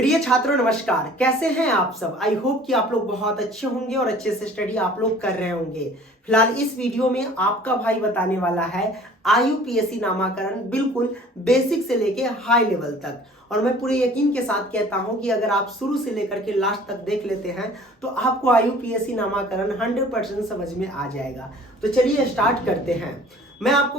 प्रिय छात्रों नमस्कार। कैसे हैं आप सब। आई होप कि आप लोग बहुत अच्छे होंगे और अच्छे से स्टडी आप लोग कर रहे होंगे। फिलहाल इस वीडियो में आपका भाई बताने वाला है IUPAC नामाकरण बिल्कुल बेसिक से लेके हाई लेवल तक। और मैं पूरे यकीन के साथ कहता हूं कि अगर आप शुरू से लेकर के लास्ट तक देख लेते हैं तो आपको IUPAC नामाकरण 100% समझ में आ जाएगा। तो चलिए स्टार्ट करते हैं। मैं आपको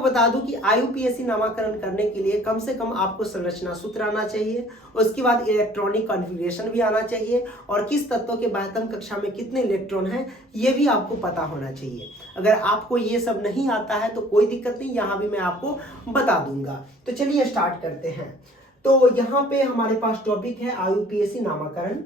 बता दूं कि IUPAC नामाकरण करने के लिए कम से कम आपको संरचना सूत्र आना चाहिए, उसके बाद इलेक्ट्रॉनिक कॉन्फ़िगरेशन भी आना चाहिए और किस तत्व के बाह्यतम कक्षा में कितने इलेक्ट्रॉन हैं ये भी आपको पता होना चाहिए। अगर आपको ये सब नहीं आता है तो कोई दिक्कत नहीं, यहाँ भी मैं आपको बता दूंगा। तो चलिए स्टार्ट करते हैं। तो यहाँ पे हमारे पास टॉपिक है IUPAC नामाकरण।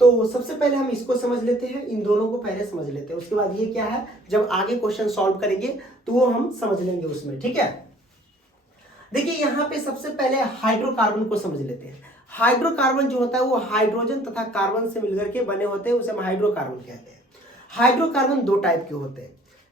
तो सबसे पहले हम इसको समझ लेते हैं, इन दोनों को पहले समझ लेते हैं, उसके बाद ये क्या है जब आगे क्वेश्चन सॉल्व करेंगे तो वो हम समझ लेंगे उसमें। ठीक है, देखिए यहाँ पे सबसे पहले हाइड्रोकार्बन को समझ लेते हैं। हाइड्रोकार्बन जो होता है वो हाइड्रोजन तथा कार्बन से मिलकर के बने होते हैं, उसे हम हाइड्रोकार्बन कहते हैं। हाइड्रोकार्बन दो टाइप के होते हैं,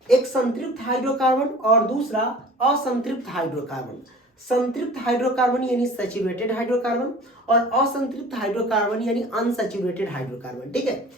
एक संतृप्त हाइड्रोकार्बन और दूसरा असंतृप्त हाइड्रोकार्बन। संतृप्त हाइड्रोकार्बन यानी सैचुरेटेड हाइड्रोकार्बन और असंतृप्त हाइड्रोकार्बन यानी अनसैचुरेटेड हाइड्रोकार्बन। ठीक है,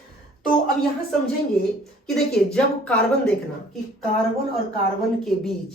तो अब यहां समझेंगे कि देखिए जब कार्बन देखना कि कार्बन और कार्बन के बीच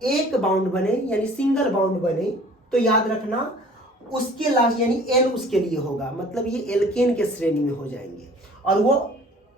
एक बाउंड बने यानी सिंगल बाउंड बने तो याद रखना उसके लास्ट यानी एन उसके लिए होगा, मतलब ये एल्केन के श्रेणी में हो जाएंगे और वो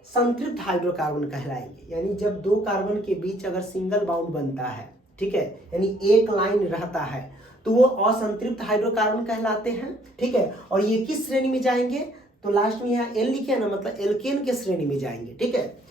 संतृप्त हाइड्रोकार्बन कहलाएंगे। यानी जब दो कार्बन के बीच अगर सिंगल बाउंड बनता है, ठीक है, यानी एक लाइन रहता है तो वो असंतृप्त हाइड्रोकार्बन कहलाते हैं। ठीक है, और ये किस श्रेणी में जाएंगे तो लास्ट में यहाँ एन लिखे ना, मतलब एल्केन के श्रेणी में जाएंगे। ठीक है,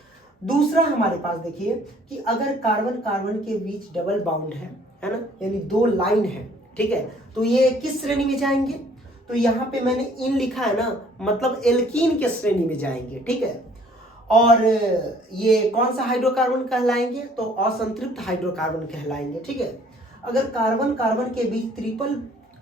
दूसरा हमारे पास देखिए कि अगर कार्बन कार्बन के बीच डबल बाउंड है ना, यानी दो लाइन है, ठीक है, तो ये किस श्रेणी में जाएंगे तो यहाँ पे मैंने इन लिखा है ना, मतलब एल्कीन के श्रेणी में जाएंगे। ठीक है, और ये कौन सा हाइड्रोकार्बन कहलाएंगे तो असंतृप्त हाइड्रोकार्बन कहलाएंगे। ठीक है, अगर कार्बन कार्बन के बीच ट्रिपल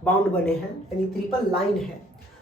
बाउंड बने हैं यानी ट्रिपल लाइन है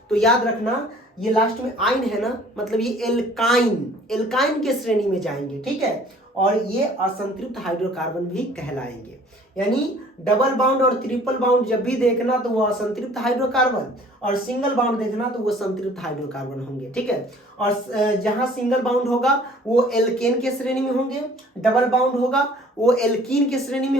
तो याद रखना ये लास्ट में आइन है ना, मतलब ये एल्काइन के श्रेणी में जाएंगे। ठीक है, और ये असंतृप्त हाइड्रोकार्बन भी कहलाएंगे। यानी डबल बाउंड और ट्रिपल बाउंड जब भी देखना तो वो असंतृप्त हाइड्रोकार्बन और सिंगल बाउंड देखना तो वो संतृप्त हाइड्रोकार्बन होंगे। ठीक है, और जहां सिंगल बाउंड होगा वो एल्केन के श्रेणी में होंगे, डबल बाउंड होगा वो एल्कीन के श्रेणी में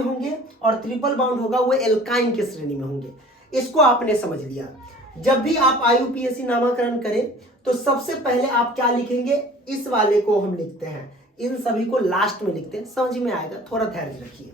होंगे और ट्रिपल बाउंड होगा वो एल्काइन के श्रेणी में होंगे। इसको आपने समझ लिया। जब भी आप IUPAC नामाकरण करें तो सबसे पहले आप क्या लिखेंगे, इस वाले को हम लिखते हैं, इन सभी को लास्ट में लिखते हैं, समझ में आएगा, थोड़ा धैर्य रखिए।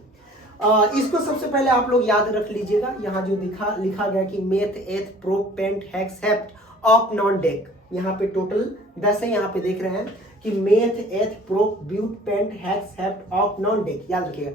इसको सबसे पहले आप लोग याद रख लीजिएगा। यहाँ जो लिखा गया कि meth eth prop pent hex hept ऑप नॉन डेक, यहाँ पे टोटल 10 है। यहाँ पे देख रहे हैं कि meth eth prop but pent hex hept ऑप नॉन डेक, याद रखिएगा,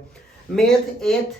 meth eth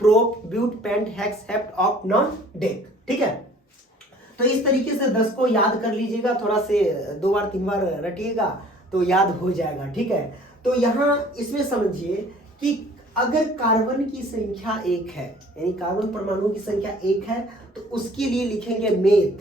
prop but pent hex hept ऑप नॉन डेक। ठीक है, तो इस तरीके से 10 को याद कर लीजिएगा, थोड़ा से 2 बार 3 बार रटिएगा तो याद हो जाएगा। ठीक है, तो यहाँ इसमें समझिए कि अगर कार्बन की संख्या 1 है यानी कार्बन परमाणु की संख्या 1 है तो उसके लिए लिखेंगे मेथ।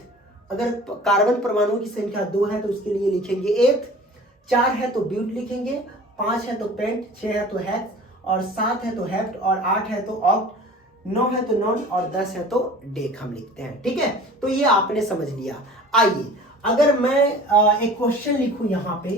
अगर कार्बन परमाणु की संख्या 2 है तो उसके लिए लिखेंगे एथ, 4 है तो ब्यूट लिखेंगे, 5 है तो पेंट, 6 है तो हेक्स और 7 है तो हेप्ट और 8 है तो ऑक्ट, 9 है तो नॉन और 10 है तो डेक हम लिखते हैं। ठीक है, तो ये आपने समझ लिया। आइए अगर मैं एक क्वेश्चन लिखूं यहाँ पे,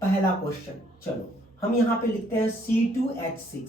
पहला क्वेश्चन, चलो हम यहाँ पे लिखते हैं C2H6।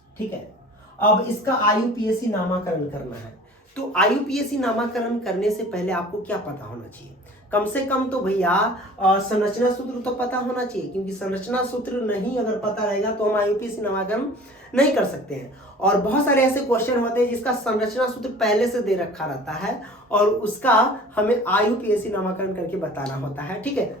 ठीक है, अब इसका IUPAC नामाकरण करना है। तो IUPAC नामाकरण करने से पहले आपको क्या पता होना चाहिए, कम से कम तो भैया संरचना सूत्र तो पता होना चाहिए, क्योंकि संरचना सूत्र नहीं अगर पता रहेगा तो हम IUPAC नामाकरण नहीं कर सकते हैं। और बहुत सारे ऐसे क्वेश्चन होते हैं जिसका संरचना सूत्र पहले से दे रखा रहता है और उसका हमें IUPAC नामाकरण करके बताना होता है। ठीक है,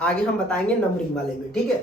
आगे हम बताएंगे नंबरिंग वाले में। ठीक है,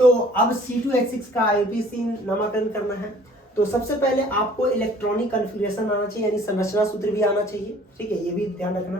तो अब C2H6 का IUPAC नामाकरण करना है तो सबसे पहले आपको इलेक्ट्रॉनिक कॉन्फ़िगरेशन आना चाहिए, यानी संरचना सूत्र भी आना चाहिए। ठीक है, ये भी ध्यान रखना।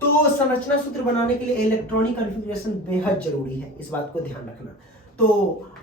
तो संरचना सूत्र बनाने के लिए इलेक्ट्रॉनिक कॉन्फ़िगरेशन बेहद जरूरी है, इस बात को ध्यान रखना। तो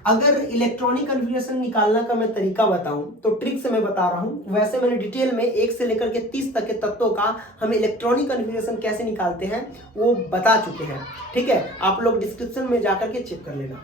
अगर इलेक्ट्रॉनिक कॉन्फ़िगरेशन निकालने का मैं तरीका बताऊं तो ट्रिक से मैं बता रहा हूं, वैसे मैंने डिटेल में 1 से लेकर के 30 तक के तत्वों का हम इलेक्ट्रॉनिक कॉन्फ़िगरेशन कैसे निकालते हैं वो बता चुके हैं। ठीक है, आप लोग डिस्क्रिप्शन में जाकर के चेक कर लेना।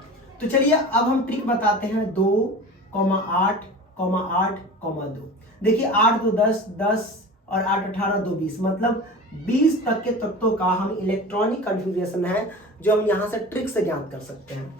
तो चलिए अब हम ट्रिक बताते हैं 2,8,8,2। देखिए 8 2 10 10 और 8 18 2 20, मतलब 20 तक के तत्वों का हम इलेक्ट्रॉनिक कॉन्फ़िगरेशन है जो हम यहाँ से ट्रिक से ज्ञात कर सकते हैं।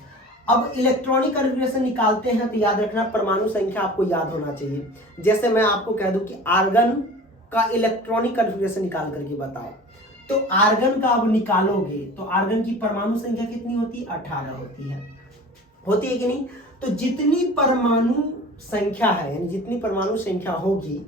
अब इलेक्ट्रॉनिक कॉन्फ़िगरेशन निकालते हैं तो याद रखना परमाणु संख्या आपको याद होना चाहिए। जैसे मैं आपको कह दूं कि आर्गन का इलेक्ट्रॉनिक कॉन्फ़िगरेशन निकाल करके बताओ, तो आर्गन का अब निकालोगे तो आर्गन की परमाणु संख्या कितनी होती है? 18 होती है कि नहीं? तो जितनी परमाणु संख्या है, यानी जितनी परमाणु संख्या होगी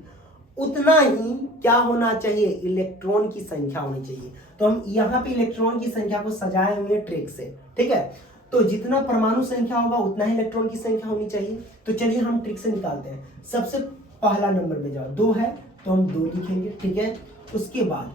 उतना ही क्या होना चाहिए? इलेक्ट्रॉन की संख्या होनी चाहिए। तो हम यहाँ पे इलेक्ट्रॉन की संख्या को सजाए हुए ट्रिक से, ठीक है। तो जितना परमाणु संख्या होगा उतना ही इलेक्ट्रॉन की संख्या होनी चाहिए। तो चलिए हम ट्रिक से निकालते हैं। सबसे पहला नंबर में जाओ, 2 है तो हम 2 लिखेंगे, ठीक है। उसके बाद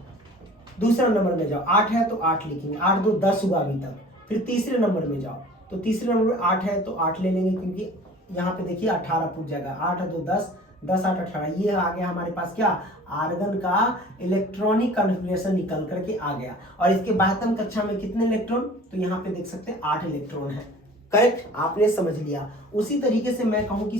दूसरा नंबर में जाओ, 8 है तो 8 लिखेंगे, 8 2 10 हुआ अभी तक। फिर तीसरे नंबर में जाओ, तो तीसरे नंबर में 8 है तो 8 ले लेंगे, क्योंकि यहाँ पे देखिए 18 पूछ जाएगा। 8 है तो 10, 10 8 18, ये आ गया हमारे पास क्या? आर्गन का इलेक्ट्रॉनिक कॉन्फ़िगरेशन निकल करके आ गया। और इसके 72 कक्षा में कितने इलेक्ट्रॉन? तो यहाँ पे देख सकते हैं 8 इलेक्ट्रॉन है। करेक्ट, आपने समझ लिया। उसी तरीके से मैं कहूँ कि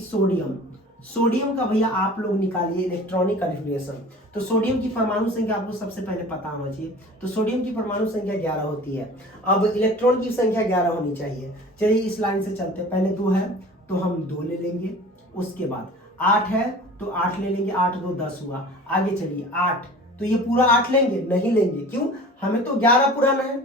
सोडियम का भैया आप लोग निकालिए इलेक्ट्रॉनिक कॉन्फ़िगरेशन। तो सोडियम की परमाणु संख्या आपको सबसे पहले पता होना चाहिए। तो सोडियम की परमाणु संख्या 11 होती है। अब इलेक्ट्रॉन की संख्या 11 होनी चाहिए। चलिए इस लाइन से चलते हैं। पहले 2 है तो हम 2 ले लेंगे, उसके बाद 8 है तो 8 ले लेंगे, 8 2 10 हुआ। आगे चलिए 8, तो ये पूरा 8 लेंगे? नहीं लेंगे, क्यों? हमें तो 11 पुराना है।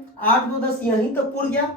8 2 10 यहीं तक पुर गया।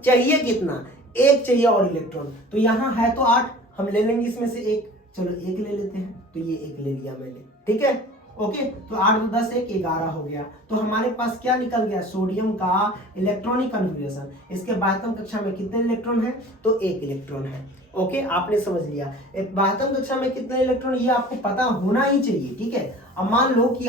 चाहिए कितना? 1 चाहिए और इलेक्ट्रॉन। तो यहाँ है तो 8, हम ले लेंगे इसमें से 1। चलो 1 ले लेते हैं, तो ये 1 ले लिया मैंने, ठीक है। ओके, तो 8 2 10 1 11 हो गया। तो हमारे पास क्या निकल गया? सोडियम का इलेक्ट्रॉनिक कॉन्फ़िगरेशन। इसके 72 कक्षा में कितने इलेक्ट्रॉन है? तो 1 इलेक्ट्रॉन है। ओके, आपने समझ लिया। 72 कक्षा में कितने इलेक्ट्रॉन, ये आपको पता होना ही चाहिए, ठीक है। अब मान लो कि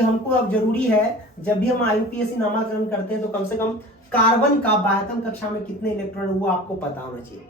हमको अब जरूरी है जब भी हम IUPAC नामाकरण करते हैं तो कम से कम कार्बन का 72 कक्षा में कितने इलेक्ट्रॉन वो आपको पता होना चाहिए।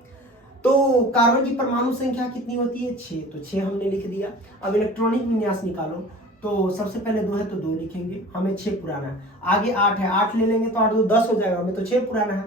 तो कार्बन की परमाणु संख्या कितनी होती है? 6, तो 6 हमने लिख दिया। अब इलेक्ट्रॉनिक विन्यास निकालो, तो सबसे पहले 2 है तो 2 लिखेंगे, हमें 6 पुराना है। आगे 8 है, 8 ले लेंगे तो 8 2 10 हो जाएगा, हमें तो 6 पुराना है।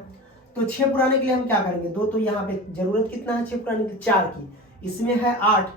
तो 6 पुराने के लिए हम क्या करेंगे? 2, तो यहाँ पे जरूरत कितना है 6 पुराने के लिए? 4 की। इसमें है 8,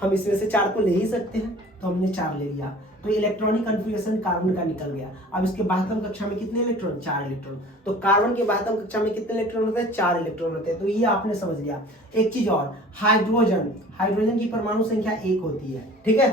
हम इसमें से 4 को ले ही सकते हैं, तो हमने 4 ले लिया। तो इलेक्ट्रॉनिक कॉन्फ़िगरेशन कार्बन का निकल गया। अब इसके 72 कक्षा में कितने इलेक्ट्रॉन? 4 इलेक्ट्रॉन। तो कार्बन के 72 कक्षा में कितने इलेक्ट्रॉन होते हैं? 4 इलेक्ट्रॉन होते हैं। तो ये आपने समझ लिया। एक चीज और, हाइड्रोजन की परमाणु संख्या 1 होती है, ठीक है।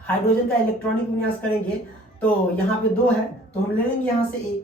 हाइड्रोजन का इलेक्ट्रॉनिक विन्यास करेंगे तो यहाँ पे 2 है तो हम ले लेंगे यहाँ से 1,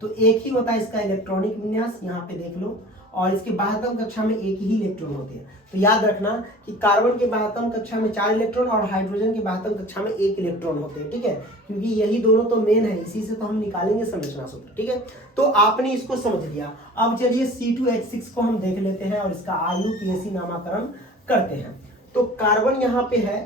तो 1 ही होता है इसका इलेक्ट्रॉनिक विन्यास। यहाँ पे देख लो, और इसके 72 कक्षा में 1 ही इलेक्ट्रॉन होते हैं। तो याद रखना कि कार्बन के 72 कक्षा में 4 इलेक्ट्रॉन और हाइड्रोजन के 72 कक्षा में 1 इलेक्ट्रॉन होते हैं, ठीक है। क्योंकि यही दोनों तो मेन है, इसी से तो हम निकालेंगे संरचना सूत्र, ठीक है। तो आपने इसको समझ लिया। अब चलिए C2H6 को हम देख लेते हैं और इसका IUPAC नामाकरण करते हैं। तो कार्बन यहाँ पे है,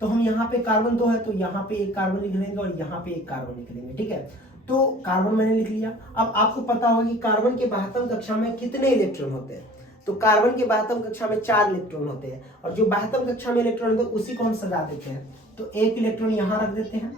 तो हम यहाँ पे कार्बन 2 है तो यहाँ पे 1 कार्बन लिख लेंगे और यहाँ पे 1 कार्बन लिख लेंगे, ठीक है। तो कार्बन मैंने लिख लिया। अब आपको पता होगा कि कार्बन के 72 कक्षा में कितने इलेक्ट्रॉन होते हैं? तो कार्बन के 72 कक्षा में 4 इलेक्ट्रॉन होते हैं, और जो 72 कक्षा में इलेक्ट्रॉन होते हैं उसी को हम सजा देते हैं। तो 1 इलेक्ट्रॉन यहाँ रख देते हैं,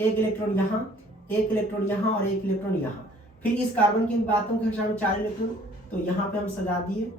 1 इलेक्ट्रॉन यहाँ, 1 इलेक्ट्रॉन यहाँ और 1 इलेक्ट्रॉन यहाँ। फिर इस कार्बन की 72 कक्षा में 4 इलेक्ट्रॉन, तो यहाँ पे हम सजा दिए,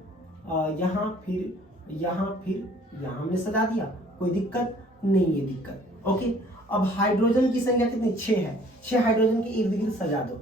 यहाँ फिर यहाँ फिर यहाँ हमने सजा दिया। कोई दिक्कत नहीं है, दिक्कत। ओके, अब हाइड्रोजन की संख्या कितनी? 6 है। 6 हाइड्रोजन के इर्द गिर्द सजा दो।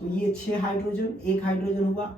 तो ये 6 हाइड्रोजन, 1 हाइड्रोजन हुआ,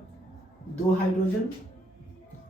2 हाइड्रोजन,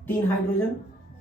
3 हाइड्रोजन,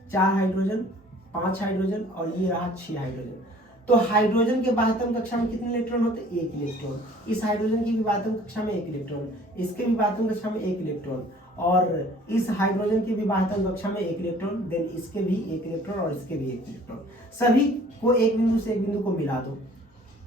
4 हाइड्रोजन, 5 हाइड्रोजन और ये रहा 6 हाइड्रोजन। तो हाइड्रोजन के 72 कक्षा में कितने इलेक्ट्रॉन होते? 1 इलेक्ट्रॉन। इस हाइड्रोजन की भी 72 कक्षा में 1 इलेक्ट्रॉन, इसके भी 72 कक्षा में 1 इलेक्ट्रॉन, और इस हाइड्रोजन की भी 72 कक्षा में 1 इलेक्ट्रॉन, देन इसके भी 1 इलेक्ट्रॉन और इसके भी 1 इलेक्ट्रॉन। सभी को एक बिंदु से एक बिंदु को मिला दो,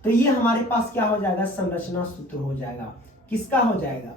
तो ये हमारे पास क्या हो जाएगा? संरचना सूत्र हो जाएगा। किसका हो जाएगा?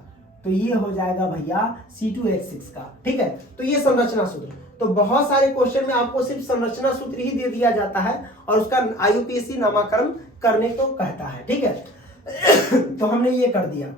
तो ये हो जाएगा भैया C2H6 का, ठीक है। तो ये संरचना सूत्र। तो बहुत सारे क्वेश्चन में आपको सिर्फ संरचना सूत्र ही दे दिया जाता है और उसका IUPAC नामाकरण करने को कहता है, ठीक है। तो हमने ये कर दिया।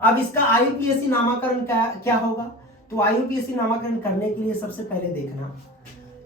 अब इसका IUPAC नामाकरण क्या होगा? तो IUPAC नामाकरण करने के लिए सबसे पहले देखना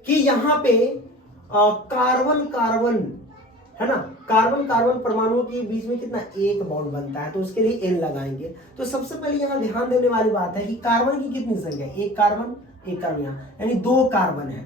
कि यहाँ पे कार्बन कार्बन है ना, कार्बन कार्बन परमाणुओं के बीच में कितना? 1 बॉन्ड बनता है, तो उसके लिए N लगाएंगे। तो सबसे पहले यहाँ ध्यान देने वाली बात है कि कार्बन की कितनी संख्या है? 1 कार्बन, 1 कार्बन यहाँ, यानी 2 कार्बन है।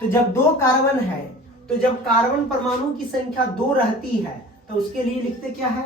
तो जब 2 कार्बन है, तो जब कार्बन परमाणु की संख्या 2 रहती है तो उसके लिए लिखते क्या है,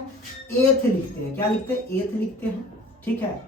एथ लिखते हैं। क्या लिखते हैं, एथ लिखते हैं। ठीक है,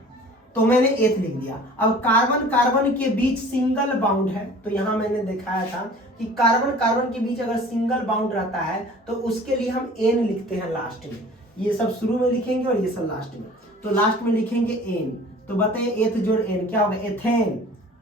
तो मैंने एथ लिख दिया। अब कार्बन कार्बन के बीच सिंगल बाउंड है, तो यहां मैंने दिखाया था कि कार्बन कार्बन के बीच अगर सिंगल बाउंड रहता है तो उसके लिए हम एन लिखते हैं लास्ट में। ये सब शुरू में लिखेंगे और ये सब लास्ट में, तो लास्ट में लिखेंगे एन। तो बताइए एथ जोड़ एन क्या होगा, एथेन।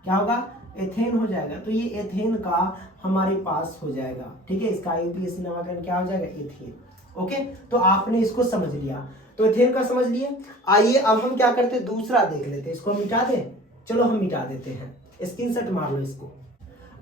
क्या होगा, एथेन हो जाएगा। तो ये एथेन का हमारे पास हो जाएगा। ठीक है, इसका आईयूपीएसी नामकरण क्या हो जाएगा, एथेन। ओके, तो आपने इसको समझ लिया, तो एथेन का समझ लिए। आइए अब हम क्या करते हैं, दूसरा देख लेते हैं। इसको मिटा दें, चलो हम मिटा देते हैं, स्क्रीनशॉट मार लो इसको।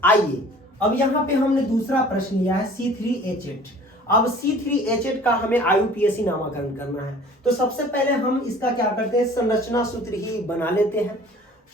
आइए अब यहाँ पे हमने दूसरा प्रश्न लिया है C3H8। अब C3H8 का हमें आईयूपीएसी नामकरण करना है। तो सबसे पहले हम इसका क्या करते हैं, संरचना सूत्र ही बना लेते हैं।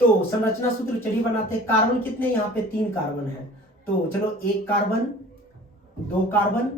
तो संरचना सूत्र चलिए बनाते हैं। कार्बन कितने, यहाँ पे 3 कार्बन है, तो चलो 1 कार्बन, 2 कार्बन,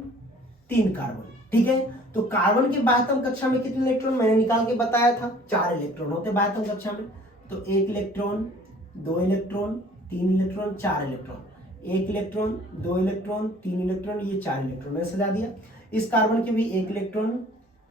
3 कार्बन। ठीक है, तो कार्बन के बाह्यतम कक्षा में कितने इलेक्ट्रॉन मैंने निकाल के बताया था, 4 इलेक्ट्रॉन होते बाह्यतम कक्षा में। तो 1 electron, 2 electron, 3 electron, 4 electron. 1 electron, 2 electron, 3 electron, ये 4 इलेक्ट्रॉन मैंने सजा दिया। इस कार्बन के भी 1 इलेक्ट्रॉन,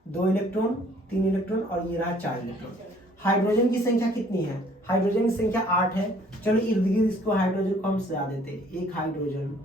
2 इलेक्ट्रॉन, 3 इलेक्ट्रॉन और ये रहा 4 इलेक्ट्रॉन। हाइड्रोजन की संख्या कितनी है, हाइड्रोजन की संख्या 8 है। चलो इर्द गिर्द इसको हाइड्रोजन को हम सजा देते हैं। 1 hydrogen,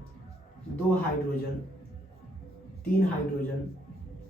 2 hydrogen, 3 hydrogen,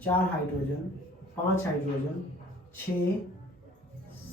4 hydrogen, 5 hydrogen, 6,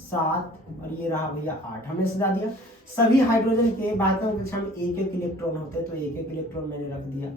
7 और ये रहा भैया 8, हमने सजा दिया। सभी हाइड्रोजन के बाह्यतम कक्षा में 1-1 इलेक्ट्रॉन होते हैं, तो 1-1 इलेक्ट्रॉन मैंने रख दिया।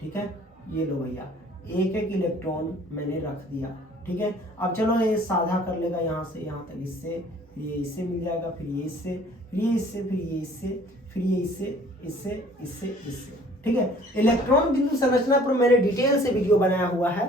ठीक है, ये लो भैया 1-1 इलेक्ट्रॉन मैंने रख दिया। ठीक है, अब चलो ये साझा कर लेगा यहाँ से यहाँ तक, इससे फिर ये इससे मिल जाएगा, फिर ये इससे, फिर ये इससे, फिर ये इससे, फिर ये इससे, इससे, इससे, इससे। ठीक है, इलेक्ट्रॉन बिंदु संरचना पर मैंने डिटेल से वीडियो बनाया हुआ है।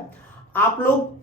आप लोग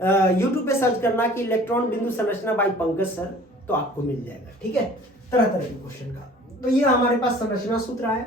YouTube पे सर्च करना कि इलेक्ट्रॉन बिंदु संरचना बाय पंकज सर, तो आपको मिल जाएगा। ठीक है, तरह तरह के क्वेश्चन का। तो ये हमारे पास संरचना सूत्र आया।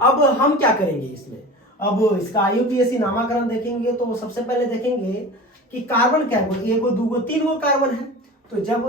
अब हम क्या करेंगे इसमें, अब इसका आईयूपीएसी नामकरण देखेंगे। तो सबसे पहले देखेंगे कि कार्बन क्या है, 1 2 3 कार्बन है। तो जब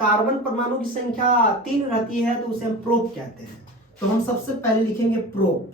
कार्बन परमाणु की संख्या 3 रहती है तो उसे हम प्रोप कहते हैं। तो हम सबसे पहले लिखेंगे प्रोप,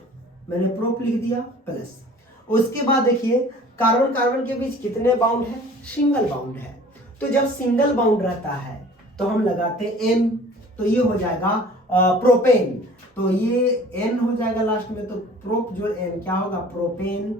मैंने प्रोप लिख दिया प्लस। उसके बाद देखिए कार्बन कार्बन के बीच कितने बाउंड है, सिंगल बाउंड है। तो जब सिंगल बाउंड रहता है तो हम लगाते हैं N, तो ये हो जाएगा प्रोपेन। तो ये N हो जाएगा लास्ट में, तो प्रोप जो N क्या होगा, प्रोपेन,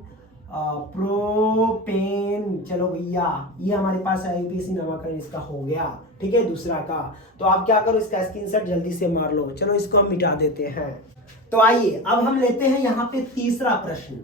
प्रोपेन। चलो भैया ये हमारे पास आईयूपीएसी नामकरण इसका हो गया। ठीक है, दूसरा का। तो आप क्या करो, इसका स्क्रीनशॉट जल्दी से मार लो। चलो इसको हम मिटा देते हैं। तो आइए अब हम लेते हैं यहाँ पे तीसरा प्रश्न।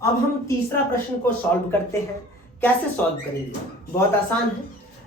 अब हम तीसरा प्रश्न को सॉल्व करते हैं। कैसे सॉल्व करेंगे, बहुत आसान है।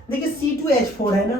देखिए C2H4 है ना,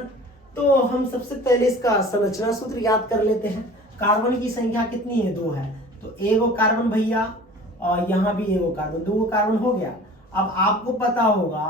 तो हम सबसे पहले इसका संरचना सूत्र याद कर लेते हैं। कार्बन की संख्या कितनी है, 2 है, तो 1 कार्बन भैया और यहाँ भी 1 कार्बन, 2 कार्बन हो गया। अब आपको पता होगा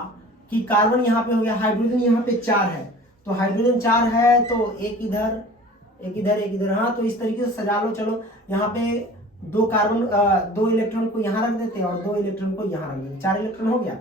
कि कार्बन यहाँ पे हो गया, हाइड्रोजन यहाँ पे 4 है, तो हाइड्रोजन 4 है तो एक इधर, एक इधर, एक इधर। हाँ, तो इस तरीके से सजा लो। चलो यहाँ पे 2 कार्बन, 2 इलेक्ट्रॉन को यहाँ रख देते हैं और 2 इलेक्ट्रॉन को यहाँ रख देते हैं, 4 इलेक्ट्रॉन हो गया।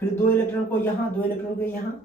फिर 2 इलेक्ट्रॉन को यहाँ, 2 इलेक्ट्रॉन को यहाँ।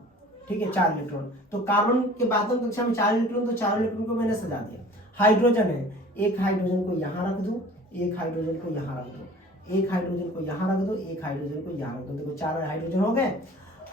ठीक है, 4 इलेक्ट्रॉन। तो कार्बन के बाह्यतम कक्षा में 4 इलेक्ट्रॉन, तो 4 इलेक्ट्रॉन को मैंने सजा दिया। हाइड्रोजन है, 1 हाइड्रोजन को यहाँ रख दो, 1 हाइड्रोजन को यहाँ रख दो, 1 हाइड्रोजन को यहाँ रख दो, 1 हाइड्रोजन को यहाँ रख दो। देखो 4 हाइड्रोजन हो गए।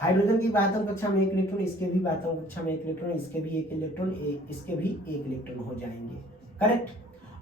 हाइड्रोजन की बाह्यतम कक्षा में 1 इलेक्ट्रॉन, इसके भी बाह्यतम कक्षा में 1 इलेक्ट्रॉन, इसके भी 1 इलेक्ट्रॉन, इसके भी 1 इलेक्ट्रॉन हो जाएंगे। करेक्ट।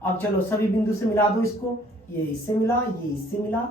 अब चलो सभी बिंदु से मिला दो इसको। ये इससे मिला, ये इससे मिला,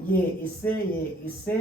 ये इससे, ये इससे,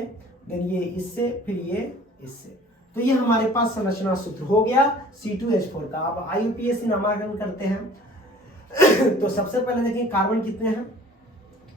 देन ये इससे, फिर ये इससे। तो ये हमारे पास संरचना सूत्र हो गया C2H4 का। अब आईयूपीएसी नामकरण करते हैं। तो सबसे पहले देखिए कार्बन कितने हैं,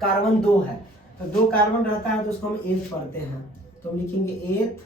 कार्बन 2 है, तो 2 कार्बन रहता है तो उसको हम 8 पढ़ते हैं, तो हम लिखेंगे 8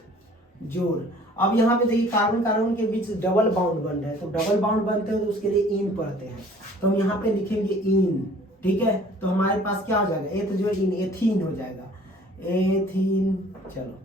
जोड़। अब यहाँ पे देखिए कार्बन कार्बन के बीच डबल बाउंड बन रहा है, तो डबल बाउंड बनते हैं तो उसके लिए इन पढ़ते हैं, तो हम यहाँ पे लिखेंगे इन। ठीक है, तो हमारे पास क्या हो जाएगा, एथ जो इन, एथीन हो जाएगा, एथीन। चलो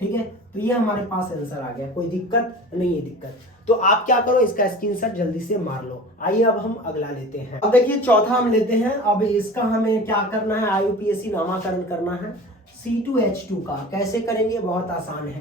ठीक है, तो ये हमारे पास आंसर आ गया, कोई दिक्कत नहीं है। दिक्कत तो आप क्या करो, इसका स्क्रीनशॉट जल्दी से मार लो। आइए अब हम अगला लेते हैं। अब देखिए चौथा हम लेते हैं। अब इसका हमें क्या करना है, आईयूपीएसी नामकरण करना है C2H2 का। कैसे करेंगे, बहुत आसान है।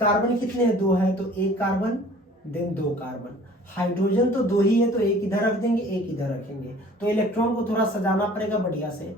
कार्बन कितने हैं, 2 है, तो 1 कार्बन देन 2 कार्बन। हाइड्रोजन तो 2 ही है, तो 1 इधर रख देंगे, 1 इधर रखेंगे। तो इलेक्ट्रॉन को थोड़ा सजाना पड़ेगा बढ़िया से।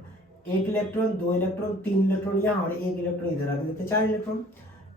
एक इलेक्ट्रॉन, दो इलेक्ट्रॉन, तीन इलेक्ट्रॉन यहाँ और एक इलेक्ट्रॉन इधर रख देते हैं, 4 इलेक्ट्रॉन।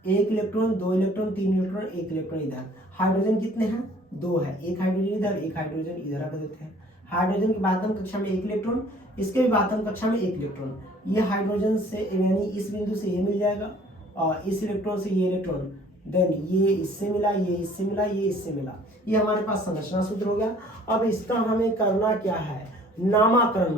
एक इलेक्ट्रॉन, दो इलेक्ट्रॉन, तीन इलेक्ट्रॉन, एक इलेक्ट्रॉन इधर। हाइड्रोजन कितने हैं? 2 है, एक हाइड्रोजन इधर, एक हाइड्रोजन इधर रख देते हैं। हाइड्रोजन की बातम कक्षा में 1 इलेक्ट्रॉन, इसके भी बातम कक्षा में 1 इलेक्ट्रॉन। ये हाइड्रोजन से यानी इस बिंदु से ये मिल जाएगा और इस इलेक्ट्रॉन से ये इलेक्ट्रॉन, देन ये इससे मिला, ये इससे मिला, ये इससे मिला। ये हमारे पास संरचना सूत्र हो गया। अब इसका हमें करना क्या है? नामकरण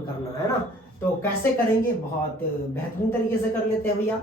करना है ना। तो कैसे करेंगे? बहुत बेहतरीन तरीके से कर लेते हैं भैया।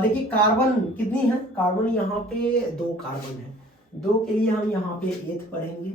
देखिए कार्बन कितनी है? कार्बन यहाँ पे 2 कार्बन है। 2 के लिए हम यहाँ पे एथ पढ़ेंगे,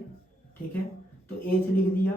ठीक है। तो एथ लिख दिया।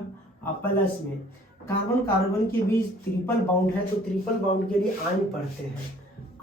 प्लस में कार्बन कार्बन के बीच ट्रिपल बॉन्ड है, तो ट्रिपल बॉन्ड के लिए आयन पढ़ते हैं,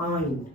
आयन,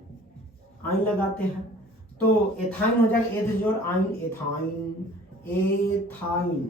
आयन लगाते हैं। तो एथाइन हो जाएगा, एथ जोड़ आयन, एथाइन, एथाइन,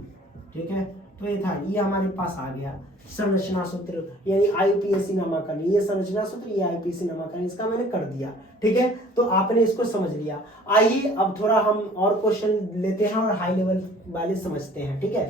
ठीक है। तो एथाइन ये हमारे पास आ गया संरचना सूत्र, यानी आईयूपीएसी नामाकरण। ये संरचना सूत्र, ये आईयूपीएसी नामाकरण, इसका मैंने कर दिया, ठीक है। तो आपने इसको समझ लिया। आइए अब थोड़ा हम और क्वेश्चन लेते हैं और हाई लेवल वाले समझते हैं, ठीक है।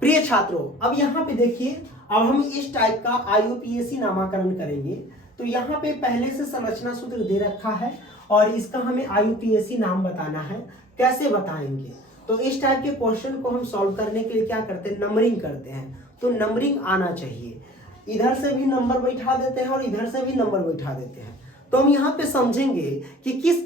प्रिय छात्रों, अब यहाँ पे देखिए, अब हम इस टाइप का आईयूपीएसी नामाकरण करेंगे। तो यहाँ पे पहले से संरचना सूत्र दे रखा है और इसका हमें आईयूपीएसी नाम बताना है। कैसे बताएंगे? तो इस टाइप के क्वेश्चन को हम सॉल्व करने के लिए क्या करते हैं? नंबरिंग करते हैं। तो नंबरिंग आना चाहिए, इधर से भी नंबर बैठा देते हैं और इधर से भी नंबर बैठा देते हैं। तो हम यहाँ पे समझेंगे कि किस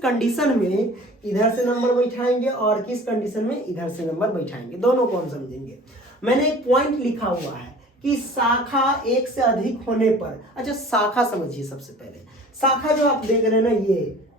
कंडीशन में इधर से नंबर बैठाएंगे और किस कंडीशन में इधर से नंबर बैठाएंगे, दोनों को हम समझेंगे। मैंने एक पॉइंट लिखा हुआ है कि शाखा 1 से अधिक होने पर, अच्छा शाखा समझिए। सबसे पहले शाखा जो आप देख रहे हैं ना,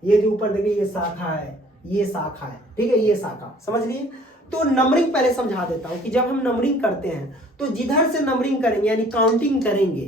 ये जो ऊपर देखिए ये शाखा है, ये शाखा है, ठीक है, ये शाखा, समझ लिए। तो नंबरिंग पहले समझा देता हूं कि जब हम नंबरिंग करते हैं तो जिधर से नंबरिंग करेंगे यानी काउंटिंग करेंगे,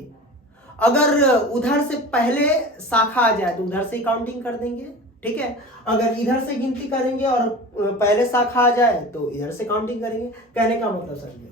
अगर उधर से पहले शाखा आ जाए तो उधर से ही काउंटिंग कर देंगे, ठीक है। अगर इधर से गिनती करेंगे और पहले शाखा आ जाए तो इधर से काउंटिंग करेंगे। कहने का मतलब समझिए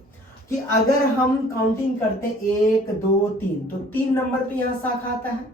कि अगर हम काउंटिंग करते हैं 1 2 3, तो 3 नंबर पे यहाँ शाखा आता है।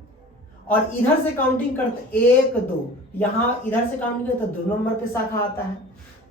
और इधर से काउंटिंग करते 1 2, यहाँ इधर से काउंटिंग करते 2 नंबर पे शाखा आता है।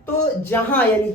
तो जहां यानी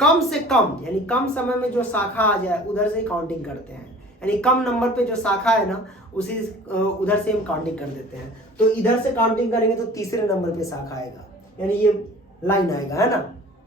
कम से कम यानी कम समय में जो शाखा आ जाए उधर से ही काउंटिंग करते हैं, यानी कम नंबर पे जो शाखा है ना उसी उधर से हम काउंटिंग कर देते हैं। तो इधर से काउंटिंग करेंगे तो तीसरे नंबर पे शाखा आएगा, यानी ये लाइन आएगा, है ना।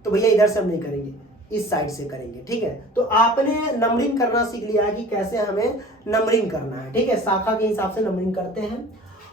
तो भैया इधर से हम नहीं करेंगे, इस साइड से करेंगे, ठीक है। तो आपने नंबरिंग करना सीख लिया है कि कैसे हमें नंबरिंग करना है, ठीक है। शाखा के हिसाब से नंबरिंग करते हैं।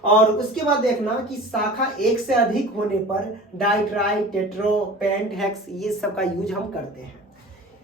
और उसके बाद देखना कि शाखा 1 से अधिक होने पर डाई, ट्राई, टेट्रो, पेंट, हेक्स, ये सब का यूज हम करते हैं।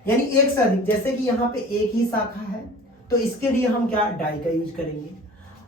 यानी 1 से अधिक, जैसे कि यहाँ पे एक ही शाखा है तो इसके लिए हम क्या डाई का यूज करेंगे।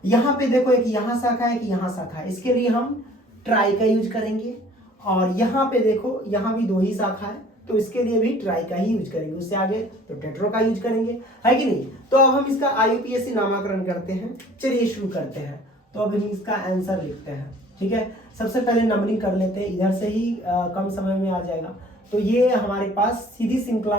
यहाँ पे देखो एक यहाँ शाखा है, कि यहाँ शाखा है, इसके लिए हम ट्राई का यूज करेंगे। और यहाँ पे देखो यहाँ भी 2 ही शाखा है तो इसके लिए भी ट्राई का ही यूज करेंगे। उससे आगे तो टेट्रो का यूज करेंगे, है कि नहीं। तो अब हम इसका आईयूपीएसी नामाकरण करते हैं। चलिए शुरू करते हैं। तो अब हम इसका आंसर लिखते हैं, ठीक है। सबसे पहले नंबरिंग कर लेते हैं, इधर से ही कम समय में आ जाएगा। तो ये हमारे पास सीधी श्रृंखला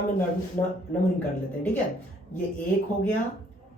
में नंबरिंग कर लेते हैं, ठीक है। ये 1 हो गया,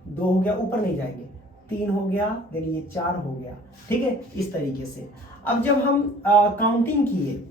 2 हो गया, ऊपर नहीं जाएंगे, 3 हो गया, देखिए ये 4 हो गया, ठीक है। इस तरीके से अब जब हम काउंटिंग किए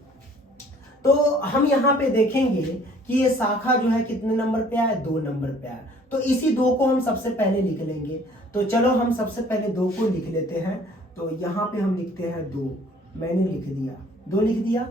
तो हम यहाँ पे देखेंगे कि ये शाखा जो है कितने नंबर पे आया? 2 नंबर पे आया। तो इसी 2 को हम सबसे पहले लिख लेंगे। तो चलो हम सबसे पहले 2 को लिख लेते हैं। तो यहाँ पे हम लिखते हैं 2, मैंने लिख दिया, 2 लिख दिया।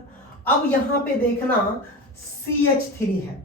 अब यहाँ पे देखना CH3 है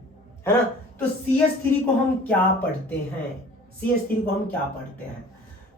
ना। तो CH3 को हम क्या पढ़ते हैं? CH3 को हम क्या पढ़ते हैं?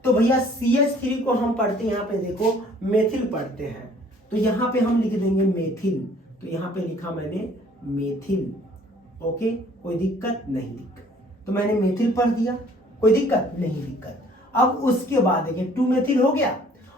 तो भैया CH3 को हम पढ़ते हैं, यहाँ पे देखो मेथिल पढ़ते हैं। तो यहाँ पे हम लिख देंगे मेथिल। तो यहाँ पे लिखा मैंने मेथिल, ओके, कोई दिक्कत नहीं, दिक्कत। तो मैंने मेथिल पढ़ दिया, कोई दिक्कत नहीं, दिक्कत। अब उसके बाद देखिए 2 मेथिल हो गया।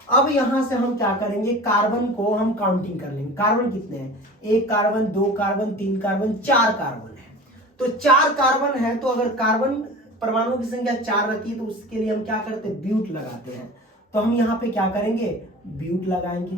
अब यहां से हम क्या करेंगे? कार्बन को हम काउंटिंग कर लेंगे। कार्बन कितने हैं? 1 कार्बन, 2 कार्बन, 3 कार्बन, 4 कार्बन है। तो 4 कार्बन है, तो अगर कार्बन परमाणु की संख्या 4 रहती है तो उसके लिए हम क्या करते हैं? ब्यूट लगाते हैं। तो हम यहाँ पे क्या करेंगे? ब्यूट लगाएंगे,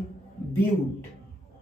ब्यूट,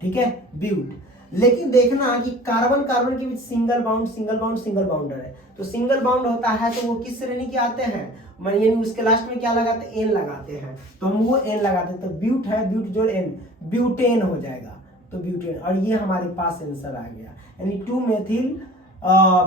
ठीक है, ब्यूट। लेकिन देखना कि कार्बन कार्बन के बीच single bond, single bond, single बाउंडर है। तो सिंगल बाउंड होता है तो वो किस श्रेणी के आते हैं? यानी उसके लास्ट में क्या लगाते हैं? एन लगाते हैं। तो हम वो एन लगाते हैं। तो ब्यूट है, ब्यूट जोड़ एन, ब्यूटेन हो जाएगा। तो ब्यूटेन, और ये हमारे पास आंसर आ गया, यानी 2 मेथिल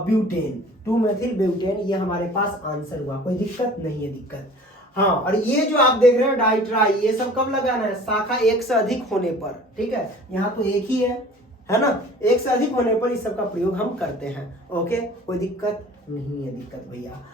ब्यूटेन, 2 मेथिल ब्यूटेन, ये हमारे पास आंसर हुआ। कोई दिक्कत नहीं है, दिक्कत। हाँ, और ये जो आप देख रहे हो डाई ट्राई, ये सब कब लगाना है? शाखा एक से अधिक होने पर, ठीक है। यहाँ तो एक ही है ना, एक से अधिक होने पर इस सब का प्रयोग हम करते हैं। ओके, कोई दिक्कत नहीं है, दिक्कत भैया।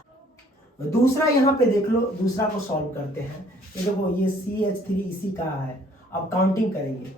दूसरा यहाँ पे देख लो, दूसरा को सॉल्व करते हैं। ये देखो, ये CH3 इसी का है। अब काउंटिंग करेंगे,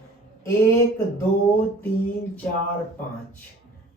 1 2 3 4 5।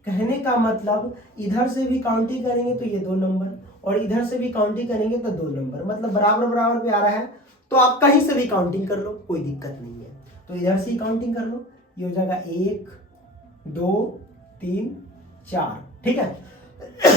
कहने का मतलब इधर से भी काउंटिंग करेंगे तो ये 2 नंबर, और इधर से भी काउंटिंग करेंगे तो 2 नंबर, मतलब बराबर बराबर पे आ रहा है। तो आप कहीं से भी काउंटिंग कर लो, कोई दिक्कत नहीं है। तो इधर से ही काउंटिंग कर लो, ये हो जाएगा 1 2 3 4, ठीक है।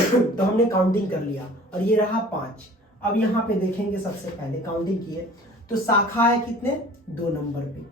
तो हमने काउंटिंग कर लिया, और ये रहा 5। अब यहाँ पे देखेंगे, सबसे पहले काउंटिंग किए तो शाखा है कितने? 2 नंबर पे,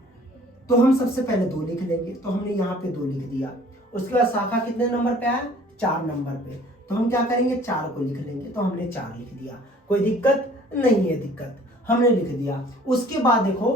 तो हम सबसे पहले 2 लिख लेंगे। तो हमने यहाँ पे 2 लिख दिया। उसके बाद शाखा कितने नंबर पे आया? 4 नंबर पे, तो हम क्या करेंगे? 4 को लिख लेंगे। तो हमने 4 लिख दिया, कोई दिक्कत नहीं है, दिक्कत हमने लिख दिया। उसके बाद देखो,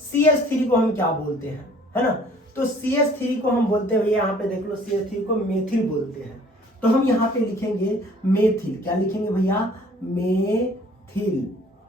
CH3 को हम क्या बोलते हैं, है ना? तो CH3 को हम बोलते हैं भैया, यहाँ पे देख लो, CH3 को मेथिल बोलते हैं। तो हम यहाँ पे लिखेंगे मेथिल। क्या लिखेंगे भैया? मेथिल,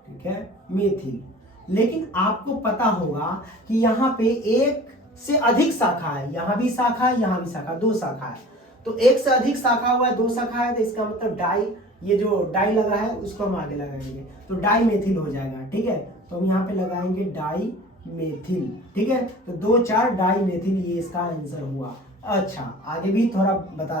ठीक है, मेथिल। लेकिन आपको पता होगा कि यहाँ पे एक से अधिक शाखा है, यहाँ भी शाखा है, यहाँ भी शाखा, 2 शाखा है। तो एक से अधिक शाखा हुआ है, 2 शाखा है, तो इसका मतलब डाई, ये जो डाई लगा है उसको हम आगे लगाएंगे, तो डाई मेथिल हो जाएगा, ठीक है। तो हम यहाँ पे लगाएंगे डाई मेथिल, ठीक है। तो 2 4 डाई मेथिल, ये इसका आंसर हुआ। अच्छा, आगे भी थोड़ा बता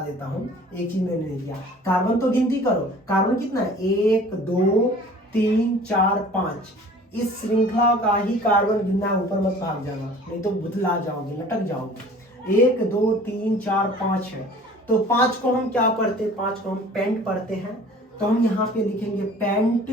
देता हूँ, एक चीज मैंने नहीं किया। कार्बन तो गिनती करो, कार्बन कितना है? 1 2 3 4 5। इस श्रृंखला का ही कार्बन गिनना, ऊपर मत भाग जाना, नहीं तो भुतला जाओगे, लटक जाओगे। 1 2 3 4 5 है, तो 5 को हम क्या पढ़ते हैं? 5 को हम पेंट पढ़ते हैं। तो हम यहाँ पे लिखेंगे पेंट,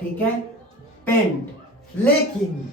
ठीक है, पेंट। लेकिन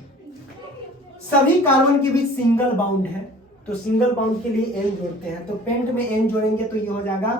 सभी कार्बन के बीच सिंगल बाउंड है, तो सिंगल बाउंड के लिए N जोड़ते हैं। तो पेंट में N जोड़ेंगे तो ये हो जाएगा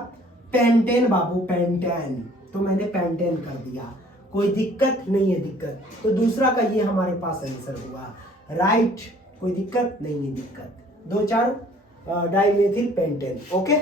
पेंटेन बाबू, पेंटेन। तो मैंने पेंटेन कर दिया, कोई दिक्कत नहीं है, दिक्कत। तो दूसरा का ये हमारे पास आंसर हुआ, राइट, कोई दिक्कत नहीं है, दिक्कत। 2 4 डाइमेथिल पेंटेन। ओके,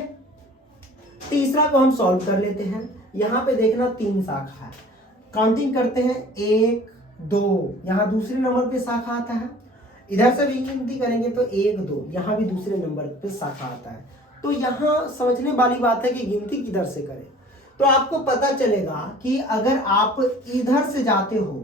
तीसरा को हम सॉल्व कर लेते हैं। यहाँ पे देखना 3 शाखा है, काउंटिंग करते हैं 1 2, यहाँ दूसरे नंबर पे शाखा आता है। इधर से भी गिनती करेंगे तो 1 2, यहाँ भी दूसरे नंबर पे शाखा आता है। तो यहाँ समझने वाली बात है कि गिनती किधर से करें। तो आपको पता चलेगा कि अगर आप इधर से जाते हो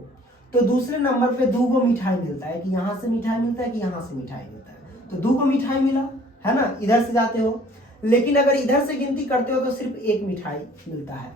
तो दूसरे नंबर पे 2 गो मिठाई मिलता है, कि यहाँ से मिठाई मिलता है कि यहाँ से मिठाई मिलता है। तो 2 गो मिठाई मिला है ना, इधर से जाते हो। लेकिन अगर इधर से गिनती करते हो तो सिर्फ 1 मिठाई मिलता है।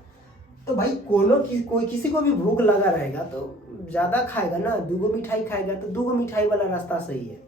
तो भाई कोई किसी को भी भूख लगा रहेगा तो ज्यादा खाएगा ना, 2 गो मिठाई खाएगा, तो 2 गो मिठाई वाला रास्ता सही है,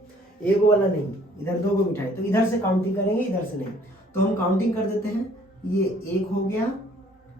1 वाला नहीं। इधर 2 गो मिठाई, तो इधर से काउंटिंग करेंगे, इधर से नहीं। तो हम काउंटिंग कर देते हैं, ये 1 हो गया,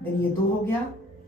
देन ये 2 हो गया,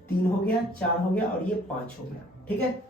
3 हो गया, 4 हो गया, और ये 5 हो गया, ठीक है।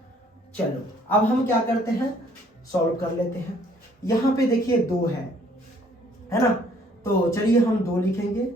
चलो अब हम क्या करते हैं, सॉल्व कर लेते हैं। यहाँ पे देखिए 2 है ना, तो चलिए हम 2 लिखेंगे,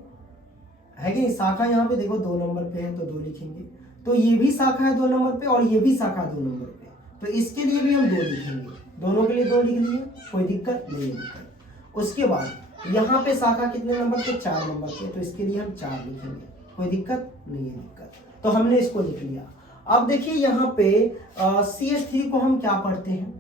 है कि शाखा यहाँ पे देखो 2 नंबर पे है, तो 2 लिखेंगे। तो ये भी शाखा है 2 नंबर पे, और ये भी शाखा 2 नंबर पे, तो इसके लिए भी हम 2 लिखेंगे। दोनों के लिए 2 लिख लिए, कोई दिक्कत नहीं है, दिक्कत। उसके बाद यहाँ पे शाखा कितने नंबर पे? 4 नंबर पे, तो इसके लिए हम 4 लिखेंगे, कोई दिक्कत नहीं है, दिक्कत। तो हमने इसको लिख लिया। अब देखिए यहाँ पे CH3 को हम क्या पढ़ते हैं?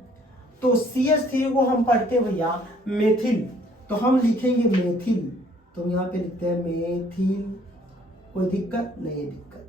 तो CH3 को हम पढ़ते हैं भैया मेथिल, तो हम लिखेंगे मेथिल। तो यहाँ पे लिखते हैं मेथिल, कोई दिक्कत नहीं है, दिक्कत।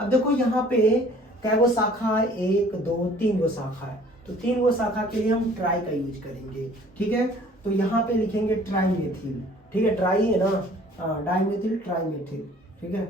अब देखो यहाँ पे क्या वो शाखा है? 1 2 3 गो शाखा है, तो 3 गो शाखा के लिए हम ट्राई का यूज करेंगे, ठीक है। तो यहाँ पे लिखेंगे ट्राई मेथिल, ठीक है, ट्राई है ना, डाइमेथिल ट्राई मेथिल, ठीक है,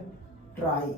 ट्राई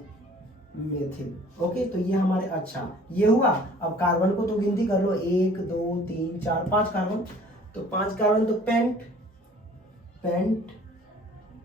मेथिल। ओके, तो ये हमारे, अच्छा ये हुआ। अब कार्बन को तो गिनती कर लो, 1 2 3 4 5 कार्बन, तो 5 कार्बन, तो पेंट,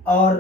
और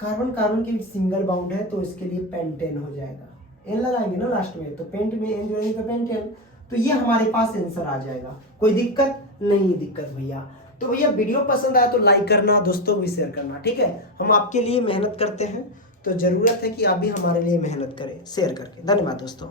कार्बन के सिंगल बाउंड है, तो इसके लिए पेंटेन हो जाएगा। एन लगाएंगे ना लास्ट में, तो पेंट में एन जोड़ेंगे तो पेंटेन। तो ये हमारे पास आंसर आ जाएगा, कोई दिक्कत नहीं, दिक्कत भैया। तो भैया वीडियो पसंद आया तो लाइक करना, दोस्तों को भी शेयर करना, ठीक है। हम आपके लिए मेहनत करते हैं, तो जरूरत है कि आप भी हमारे लिए मेहनत करें शेयर करके। धन्यवाद दोस्तों।